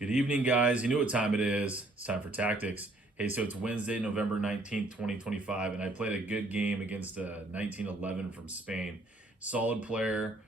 Good evening, guys. You know what time it is. It's time for tactics. Hey, so it's Wednesday, November 19th, 2025, and I played a good game against a 1911 from Spain. Solid player,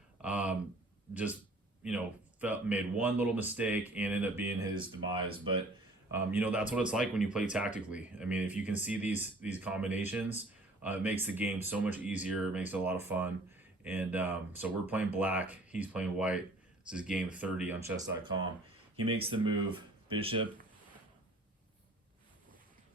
just, made one little mistake and ended up being his demise. But, that's what it's like when you play tactically. I mean, if you can see these combinations, it makes the game so much easier. It makes it a lot of fun. And so we're playing black. He's playing white. This is game 30 on chess.com. He makes the move bishop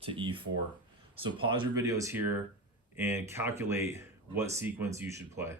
to e4. So pause your videos here and calculate what sequence you should play.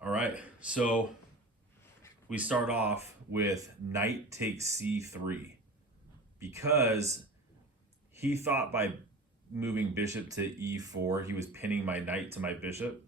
All right, so we start off with knight takes c3 because he thought by moving bishop to e4 he was pinning my knight to my bishop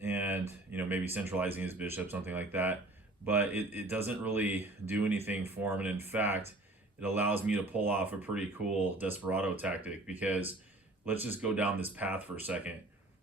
and maybe centralizing his bishop, something like that, but it doesn't really do anything for him. And in fact, it allows me to pull off a pretty cool Desperado tactic, because let's just go down this path for a second.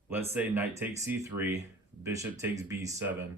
Let's say knight takes c3, bishop takes b7,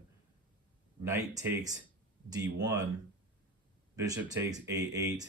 knight takes d1, bishop takes a8,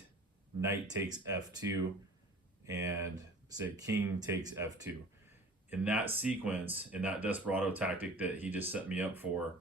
knight takes f2, and say king takes f2. In that sequence, in that Desperado tactic that he just set me up for,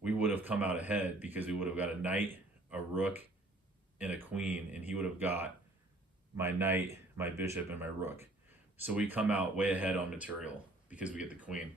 we would have come out ahead because we would have got a knight, a rook, and a queen, and he would have got my knight, my bishop, and my rook. So we come out way ahead on material because we get the queen.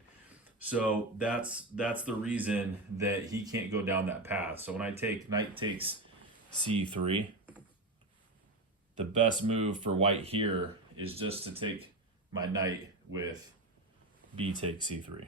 So that's the reason that he can't go down that path. So when I take knight takes c3, the best move for white here is just to take my knight with b takes c3.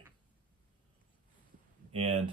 And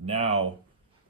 now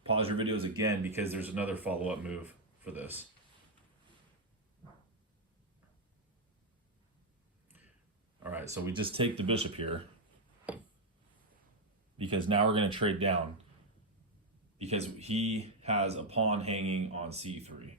pause your videos again because there's another follow-up move for this. All right, so we just take the bishop here because now we're going to trade down because he has a pawn hanging on c3.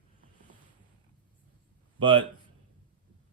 But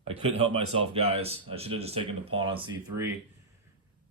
I couldn't help myself, guys. I should have just taken the pawn on c3.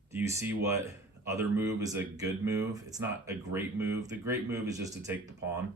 Do you see what other move is a good move? It's not a great move. The great move is just to take the pawn.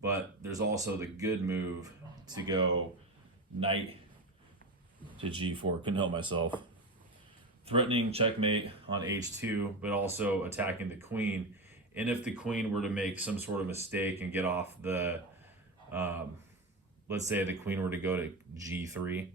But there's also the good move to go knight to g4. Couldn't help myself. Threatening checkmate on h2, but also attacking the queen. And if the queen were to make some sort of mistake and get off the, let's say the queen were to go to g3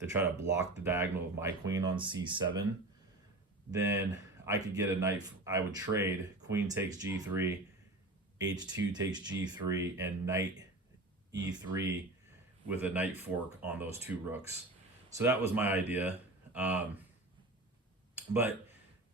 to try to block the diagonal of my queen on c7, then I could get a knight. I would trade queen takes g3, h2 takes g3, and knight e3 with a knight fork on those two rooks. So that was my idea. But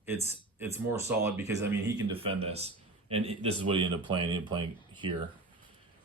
it's more solid because, I mean, he can defend this. And this is what he ended up playing. He ended up playing here.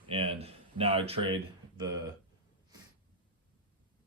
And now I trade the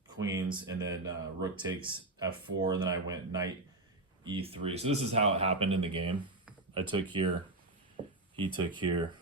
queens, and then rook takes f4, and then I went knight e3. So this is how it happened in the game. I took here, he took here,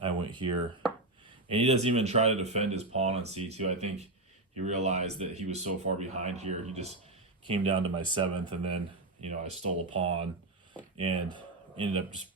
I went here, and he doesn't even try to defend his pawn on c2. I think he realized that he was so far behind here. He just came down to my 7th, and then I stole a pawn and ended up just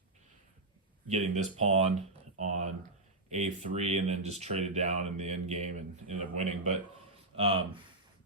getting this pawn on a3, and then just traded down in the end game and ended up winning. But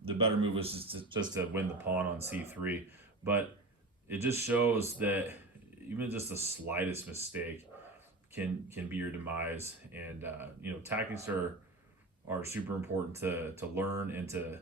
the better move was just to win the pawn on c3. But it just shows that even just the slightest mistake can be your demise. And tactics are super important to learn and to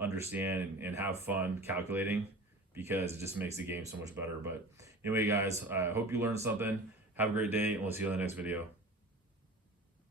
understand and have fun calculating, because it just makes the game so much better. But anyway, guys, I hope you learned something. Have a great day, and we'll see you on the next video.